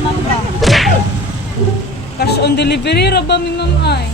ma'am ba? Cash on delivery ra ba mi ma'am ay?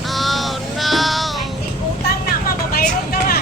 Oh no! Utang na mababayron ka ba?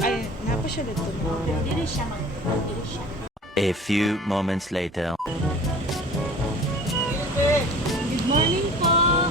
Ay, napa siya dito. Dili siya man. Dili siya. A few moments later. Good morning po.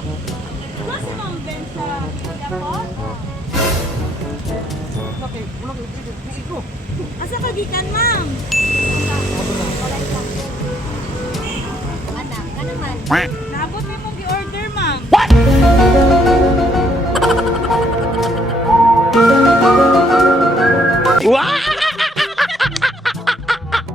Kasi ma'am Ben sa airport? Asa ka gikan ma'am? Anak, ka naman. Naabot mo mong gi-order ma'am.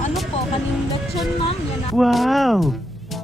Ano po, kaning lechon ma'am? Yan na. Wow!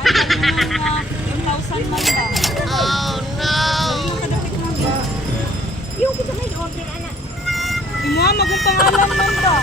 Ay, kaning mga 1,000 ma'am ba? Oh no! Ano yung kadapit ma'am ba? Yung kita may order, anak. Imuha magong pangalan ma'am ba?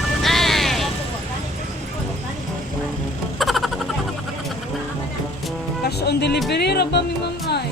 Cash on delivery ra ba mi ma'am ay?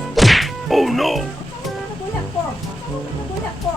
Oh no! Nabulak ko. Nabulak ko.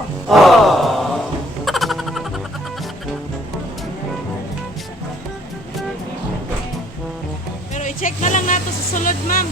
Pero i-check na lang nato sa sulod ma'am.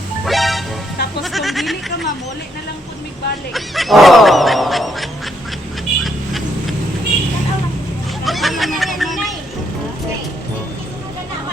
Tapos kung dili ka ma'am, uli na lang po migbalik.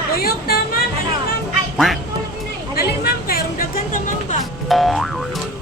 Tuyok ta ma'am, ali ma'am. Ali ma'am, kaya rum daghan ta ma'am ba?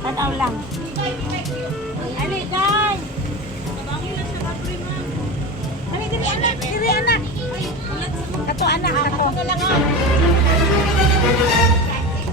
Tanaw lang. Ali, guys. Mabangi lang siya kapri ma'am. Ali, dili anak. Dili anak. Kato anak, kato. Ano lang oh.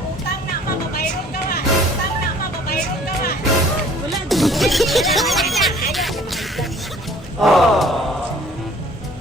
Utang na mababayron ka ba? Utang na mababayron ka ba? Wala.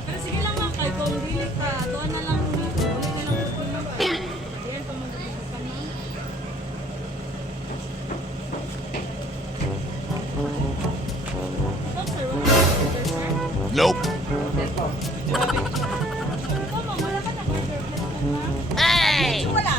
Pero sige lang ma'am, kay kung dili ka, doon na lang dito. Uli na lang po ma'am. Ayan, pamagdito ka ma'am. Ito, sir, wala ka order, sir? Nope. Ito, ma'am, wala ka na order plate mo, ma'am. Wala.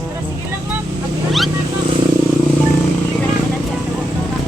Pero sige lang ma'am, pagkano na ma'am.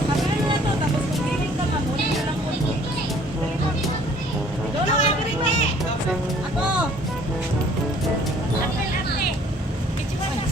Pagkano na to, tapos kung dili ka ma'am, uli na lang po. Lolo, agree. Ako!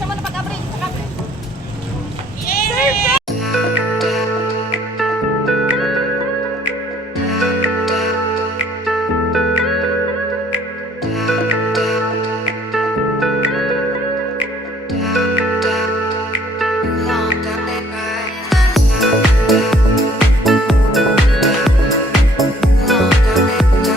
Sama na pag-abri. Pag-abri.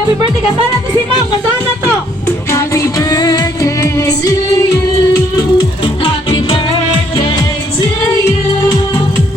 Happy birthday! Kanta natin si ma'am! Kantahan na to! Happy birthday to you. Happy birthday to you.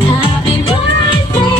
Happy birthday,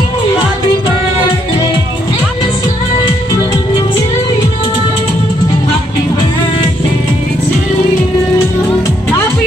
and the sun to you. Happy birthday to you. Happy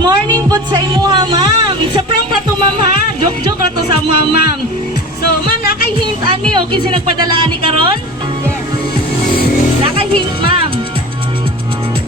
morning po sa imuha, ma'am. Isa prank ra to, ma'am, ha? Joke-joke ra to sa mga ma'am. So, ma'am, nakay hint ani o kasi nagpadala ani karon? Yes. Nakay hint, ma'am.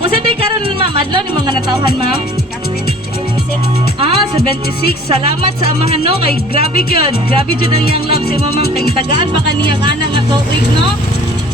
Kung sa day karon, ma'am, adlaw ni mga natawhan, ma'am. 76. Ah, 76. Salamat sa amahan, no? Kay grabe yun. Grabe yun ang iyang love si ma'am. Kay itagaan pa kaniyang anang nga tuig, no?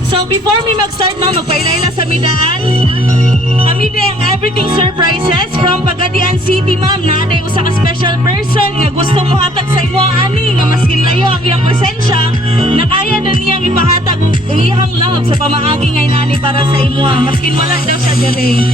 So, before me mag-start, ma'am, magpailayla sa midaan. Kami din ang Everything Surprises from Pagadian City, ma'am. Naaday usa ka special person nga gusto mo hatag sa imo ani nga maskin layo ang iyang presensya, na kaya na niyang ipahatag ang iyang love sa pamaagi ngay nani para sa imo, maskin wala daw siya dire.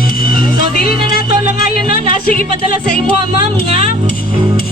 So, dili na nato lang ngayon, no? Na sige padala sa imo, ma'am, nga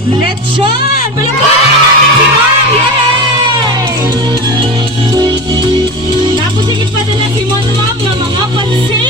lechon. Palakpakan natin si ma'am. Yay! Tapos sige padala si ma'am nga mga pansit.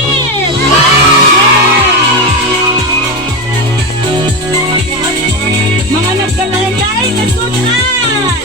Mga nagdalayan na sunan!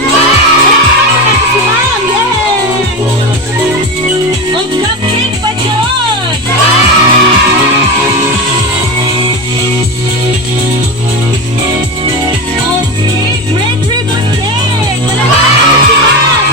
Si ma'am! Yay! O cupcake pa dyan! Okay, red ribbon cake! Malalaman si ma'am!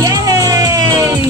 Yay!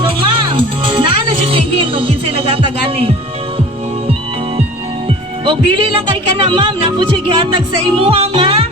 So ma'am, naano siya kayo dito? Kinsay naghatagani? O dili lang kay ka na, ma'am, na po siya gihatag sa imuha nga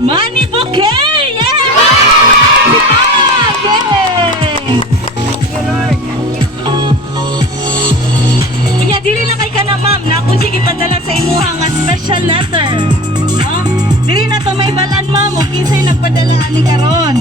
money bouquet! Yay! Si ma'am! Yay! Kaya dili lang kay ka na, ma'am, na po siya gipadala sa imuha nga special letter. No? Dili na to may balan, ma'am, o kinsay nagpadala ani karon.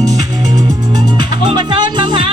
Akong basahon, ma'am, ha?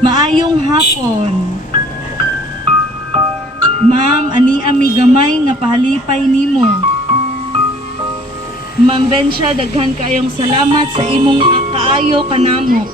Maayong hapon. Ma'am, ani ami gamay nga pahalipay nimo. Ma'am Bensya, daghan kaayong salamat sa imong kaayo kanamo.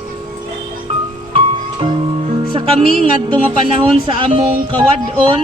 Sa kami ngadto nga panahon sa among kawadon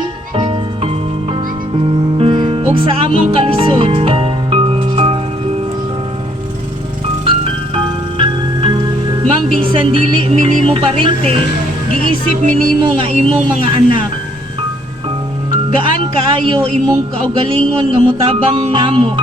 ug sa among kalisod. Ma'am, bisan dili minimo parente, giisip minimo nga imong mga anak. Gaan kaayo imong kaugalingon nga motabang namo.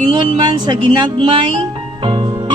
Ingon man sa ginagmay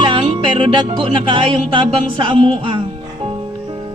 lang pero dagko na kaayong tabang sa amua.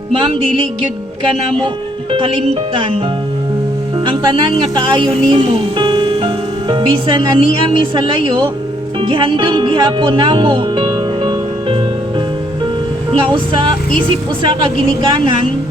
Ma'am, dili gyud ka namo kalimtan ang tanan nga kaayo nimo. Bisan ani ami sa layo, gihandom gihapon namo nga isip usa ka ginikanan.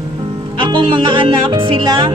Akong mga anak sila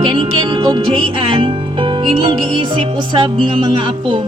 Ken og Jayan, imong giisip usab nga mga apo.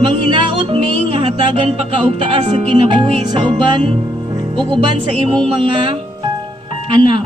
Manghinaot mi nga hatagan pa ka og taas sa kinabuhi sa uban ug uban sa imong mga anak.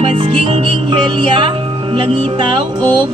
Mas gingging Helia, Langitaw og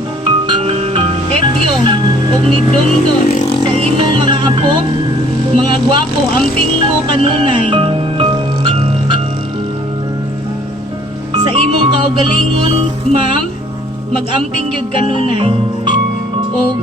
Ebyong og ni Dongdon sa imong mga apo, mga gwapo, amping mo kanunay. Sa imong kaugalingon, ma'am, mag-amping yun kanunay. O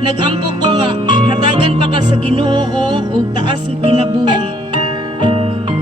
nagampo ko nga, hatagan pa ka sa Ginoo o taas ng kinabuhi.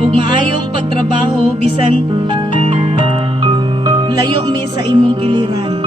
O maayong pagtrabaho, bisan layo mi sa imong kiliran.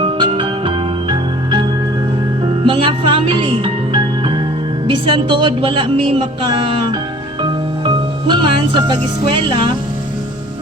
Mga family, bisan tuod wala mi makahuman sa pag-eskwela,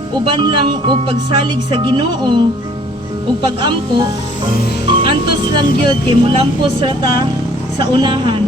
uban lang o pagsalig sa Ginoo o pagampo, antos lang gyud kay mulampos ra ta sa unahan.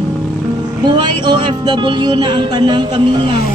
Buhay OFW na ang tanang kamingaw,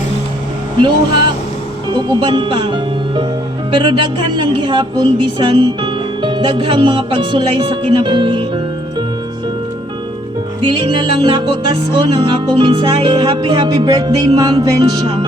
luha o uban pa. Pero daghan lang gihapon bisan daghang mga pagsulay sa kinabuhi. Dili na lang nako tas-on ang akong mensahe. Happy birthday, Ma'am Bensya.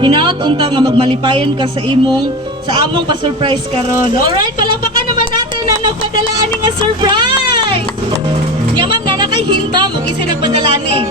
Hinaot unta nga magmalipayon ka sa among pa-surprise karon. Alright, palakpakan naman natin na nagpadala ani nga surprise. Nya ma'am, na nakay hinta mo kasi nagpadala ni.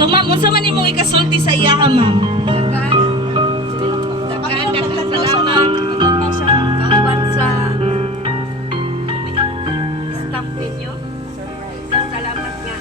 So ma'am, unsa man imong ikasulti sa iya ha, ma'am? Dagan salamat. Kawan sa staff ninyo. Salamat nga.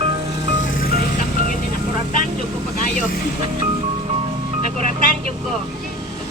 Ay, staff ninyo din. Nakuratan yung ko pag-ayo. Nakuratan yung ko.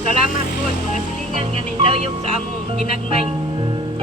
Salamat po. Mga silingan nga nindaw yung sa among ginagmay.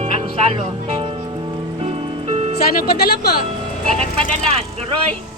Salo-salo. Saan nagpadala po? Kaya nagpadala. Duroy.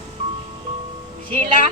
Sila.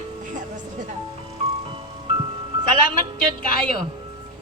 Salamat yun kayo.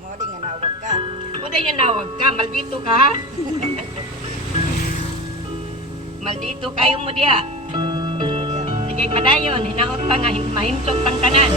Mo di nga nawag ka. Kung yung nawag ka, maldito ka ha? Maldito kayo mo diya. Sige padayon, hinaot pa nga, mahimsok pang kanan.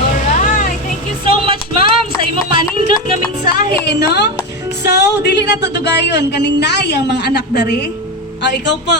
Alright, thank you so much ma'am sa imong manindot nga mensahe, no? So, dili na to dugayon kaning naayang mga anak dari. Ikaw po,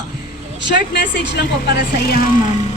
short message lang po para sa iya, ma'am.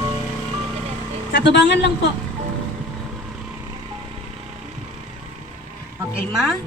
Katubangan lang po. Okay, ma.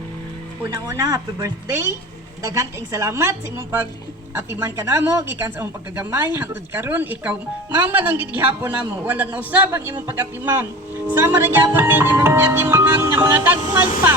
Unang-una, happy birthday. Daghan kayong salamat sa imong pag-atiman ka namo, gikan sa imong pagkagamay, hantod karon ikaw mama lang gid gihapon namo. Wala na usab ang imong pag-atiman. Sama ra gyapon ninyo imong atiman nga mga dagway pa.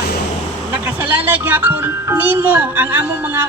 Nakasalalay gyapon nimo ang among mga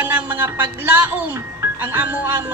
kanang mga paglaom, ang amo ang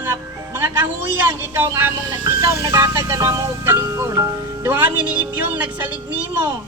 mga kahuyang ikaw ang among ikaw nagatag ka namo og kalingkon. Duha mi ni Ipyong nagsalig nimo.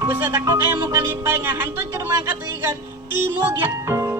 Gusto dako kayo mo kalipay nga hantod ka mga katuigan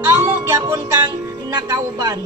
amo gyapon kang nakauban.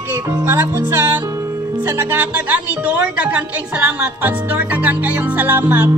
Okay, para po sa naghatag ani Dor daghan kayong salamat. Pastor daghan kayong salamat.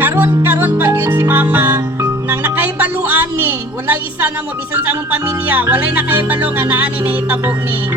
Karon pag yun si mama nang nakaibaluan ni, walay isa na mo bisan sa among pamilya, walay nakahibalo nga naani na hitabo ni.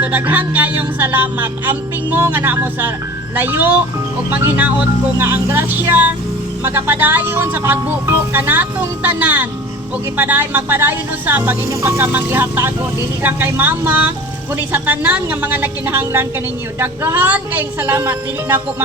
So daghan kayong salamat. Amping mo nga na mo sa layo ug manghinaot ko nga ang grasya magapadayon sa pagbubo kanatong tanan ug magpadayon usab pag inyong pagkamangihatago dili lang kay mama kundi sa tanan nga mga nakinahanglan kaninyo. Daghan kayong salamat. Dili na ako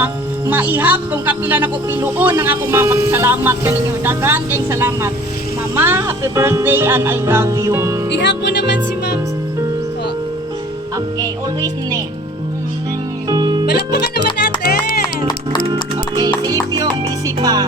maihap kung kapila na ko piluon ang ako mapagsalamat kaninyo. Daghan kayong salamat. Mama, happy birthday and I love you. Ihap mo naman si ma'am. Okay, always ne. Palakpakan naman natin. Okay, si Ipyong, busy pa.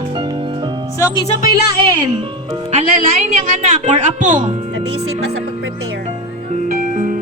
So, kinsa pailain? Alalain yang anak or apo. Na-busy pa sa pag-prepare.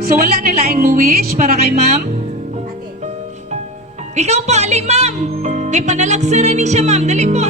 So, wala na laing mo wish para kay ma'am? Okay. Ikaw po, ali ma'am. Kay panalagsara ni siya ma'am. Dali po.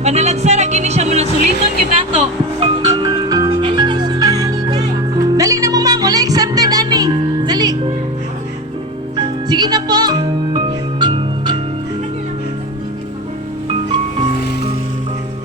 Panalagsara kini siya mo na suliton yun nato. Dali na mo ma'am. Wala accepted ani. Dali. Sige na po.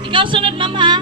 Ikaw sunod ma'am ha.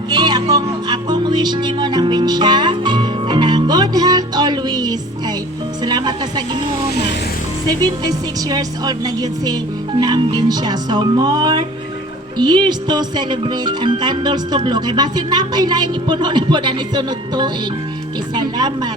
Okay, akong wish nimo ng Binsya na good health always. Kay salamat ta sa Ginoo na 76 years old na gyud si Nang Binsya. So more years to celebrate and candles to blow. Kay basin napay laing ipuno na po na ni sunod tuig. Kay salamat.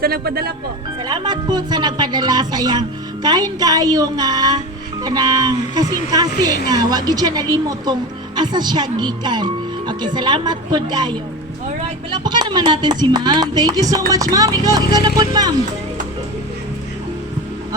Sa nagpadala po. Salamat po sa nagpadala sa iyang kain kayo nga kanang kasing-kasing nga wa gyud siya nalimot kung asa siya gikan. Okay, salamat po kayo. Alright, palakpakan naman natin si ma'am. Thank you so much ma'am. Ikaw na po ma'am.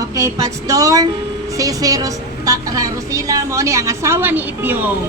Okay, Pastor, si Rosila mo ni ang asawa ni Ipyong.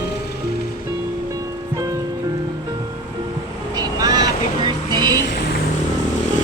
Okay, ma, happy birthday.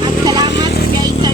At salamat guys sa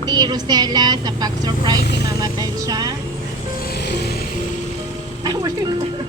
Ti Rosella sa pag-surprise si Mama Tensha.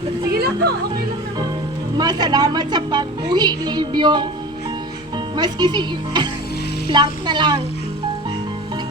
Sige lang po. Okay lang naman. Masalamat sa pag-uwi ni Ibyong. Maski si flat na lang.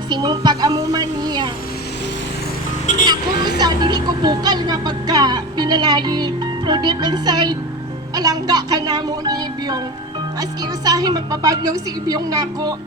Simong pag-amuman niya. Ako sa dili ko bukal nga pagka pinalagi. Pero deep inside, alangga ka na mo ni Ibyong. Maski usahin magpabadlong si Ibyong nako.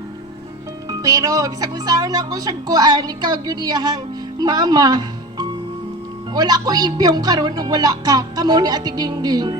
Pero bisag usahin ako siya kuan, ikaw yun iyahang mama. Wala ko Ibyong karon ug wala ka. Kamo ni Ate Gingging.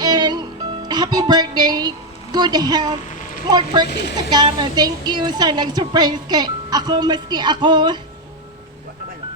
And happy birthday, good health, more birthday sa kama. Thank you sa nag-surprise kay ako, maski ako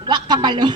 wakabalo.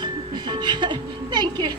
Thank you.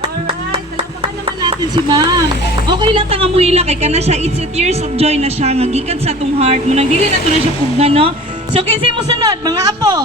Alright, palakpakan naman natin si ma'am. Okay lang tanga mo hila kay kana siya, it's a tears of joy na siya nga gikan sa atong heart mo nang dili na to na siya pugna no. So, kinsa mo sunod, mga apo?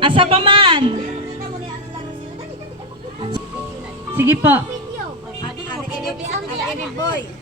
Asa pa man? Sige po.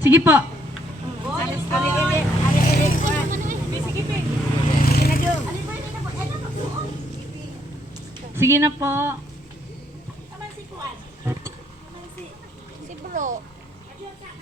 Sige po. Sige na po.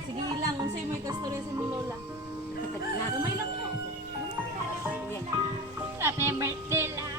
Sige lang, unsay may kastorya sa ni Lola. Gamay lang po. Happy birthday lang.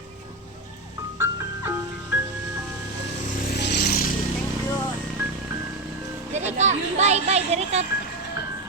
Diri ka. Bye, bye. Diri ka.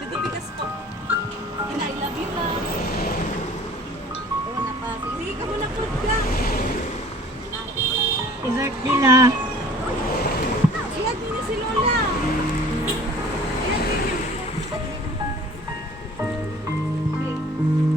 Nagbibigas po. And I love you, Mom. Sige ka muna po lang. I-birthday na. Ilag niyo si Lola.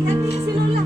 Ilag niyo si Lola.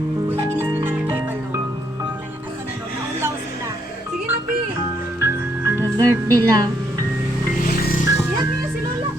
Sige na, Pi. Birthday lang. Ilag niyo si Lola.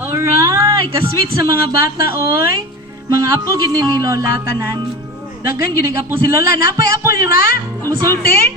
Alright, ka-sweet sa mga bata, oy. Mga apo gid ni Lola tanan. Dagan gid apo si Lola. Napay apo ni Ra? Musulti?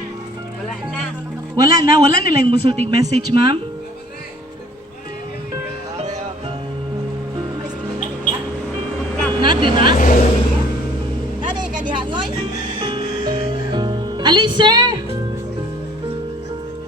Wala na yung musulting message, ma'am. Natin, ha? Dali ka dihangoy. Ali, sir!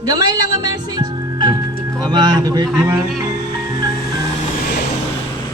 Gamay lang ang message. Mama, happy birthday, ma.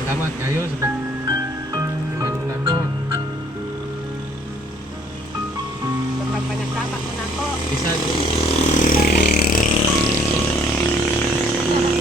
Salamat kayo sa pag-tingnan mo na to. Pagpanasama ko na ako. Bisan,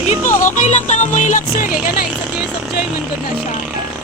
Hindi po, okay lang tanga mo ilak, sir. Kaya ka na, isa tears of joy man ko na siya.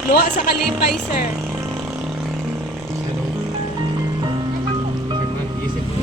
Luha sa kalipay, sir. ano, isip mo.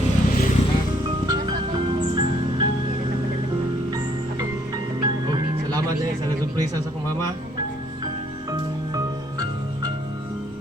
Oh, salamat din sa nagsurpresa sa kong mama.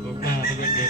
Oh, happy birthday.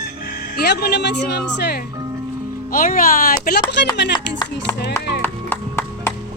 Ihab mo naman si ma'am, sir. Alright. Palapakan naman natin si sir.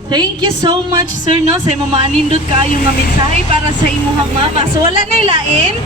Thank you so much, sir, no? Sa imo maanindot kaayo nga mensahe para sa imuhang mama. So, wala na ilain?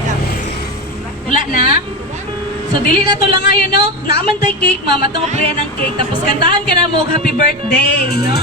Wala na? So, dili na to lang ngayon, no? Naaman tay cake, mama. Itong kapriyan ng cake. Tapos, kantahan ka na mo, happy birthday, no?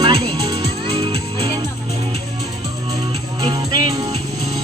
Body. Ayan, mama. Extend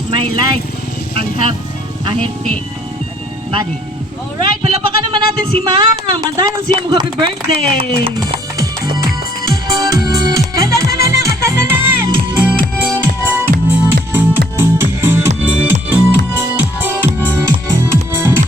my life and have a healthy body. Alright, palapakan naman natin si ma'am. Kantahan siya mo, happy birthday. Kantatanan na, kantatanan!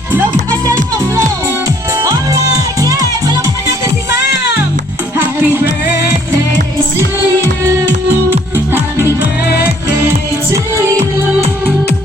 Blow sa kandal mo, blow! Alright, yeah! Palapakan natin si ma'am! Happy birthday To you. Happy birthday to you.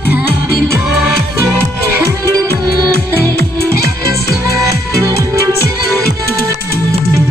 Happy birthday. Happy birthday. And it's nothing to you.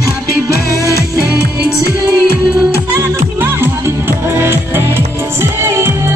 Happy birthday to you. Kantatanan natin si ma'am! Happy birthday to you.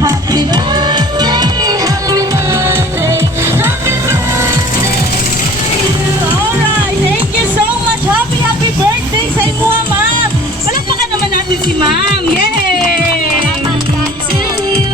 Happy birthday. Happy birthday. Happy birthday to you. Alright, thank you so much! Happy birthday sa imuha, ma'am! Palapakan naman natin si ma'am! Yay!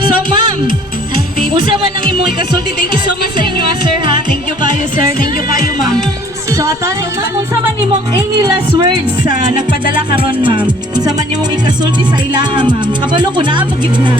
So, ma'am, usa man ang imong ikasulti. Thank you so much sa inyo, sir, ha? Thank you kayo, sir. Thank you kayo, ma'am. So, ato, ma'am, unsa man imong any last words sa nagpadala karon, ma'am? Unsa man imong ikasulti sa ilaha, ma'am? Kabalo ko na, pagid na.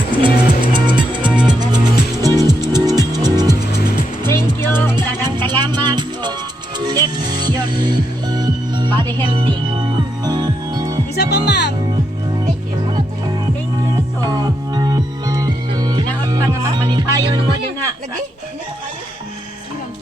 Thank you. Dagang salamat. Keep your body healthy. Isa pa, ma'am. Thank you. Thank you. So, hinaot pa nga mapalipayon mo din ha. Lagi?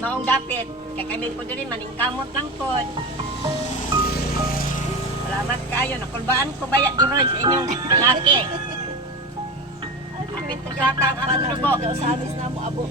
Maong dapit. Kaya kami po din maningkamot lang po. Salamat kayo. Nakulbaan ko ba yan duroy sa inyong lalaki. Kapit ko sa kang abulubo. Sa amis na mo abo.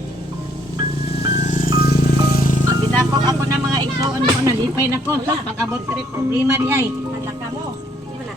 Pinapok ako ng mga igsoon ko. Nalipay na ko. So, pag-abot ko rin problema di ay. Malaka mo. Problema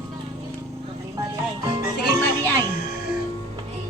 di ay. Sige, mali ay.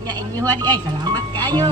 Nga inyo di ay. Salamat kayo.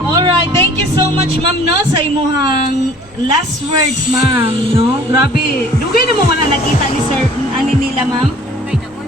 Alright, thank you so much, ma'am, no, sa imuhang last words, ma'am, no? Grabe. Dugay na mo wala nakita ni sir, ani nila, ma'am? Okay na po.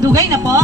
Dugay na po?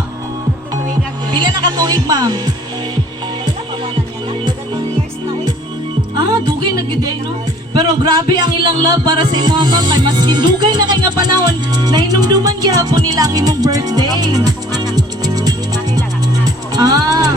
Tutuloy na Pila na katuig, ma'am? Wala pa ba na niya na? 2 years na eh. Ah, dugay na gid eh, no? Pero grabe ang ilang love para sa imong ma'am. Kay maskin dugay na kay nga panahon, nahinumduman gyapon nila ang imong birthday. Akong anak ko, lima nila lang. Ah,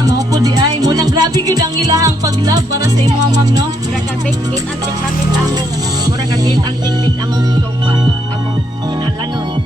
mao po di ay. Munang grabe gyud ang ilahang pag-love para sa imong ma'am, no? Gagabit, antik kami amo. Mura gagit, antik amo sopa. Amo, inalanon.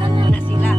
Ano na sila.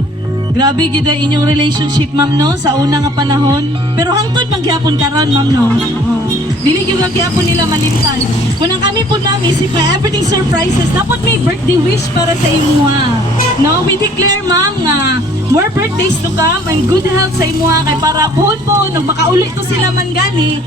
Grabe gyud ang inyong relationship, ma'am, no? Sa una nga panahon. Pero hangtod magyapon karon, ma'am, no? Oh. Dili gyud magyapon nila malimtan. Kunang kami po namin si everything surprises. Dapat may birthday wish para sa imuha. No, we declare, ma'am, nga more birthdays to come and good health sa imuha kay para po nung makaulit to sila man gani.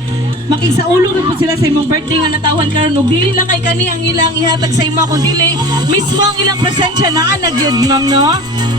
Makigsaulog na po sila sa imong birthday nga natawan karon ug dili lang kay kani ang ilang ihatag sa imo kundi dili mismo ang ilang presensya naa na gyud, ma'am, no?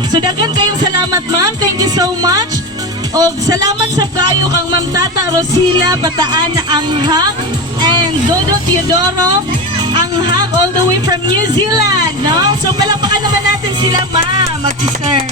So daghan kayong salamat, ma'am. Thank you so much. Og salamat sa kayo kang Ma'am Tata Rosila Bataan Anghak and Dodo Teodoro Anghak all the way from New Zealand, no? So palakpakan naman natin sila, ma'am, at si sir.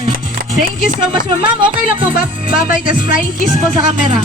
Thank you so much, ma'am. Ma'am, okay lang po ba? Bye-bye. Just flying kiss po sa camera.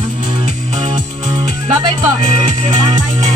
Bye-bye po. Bye-bye na.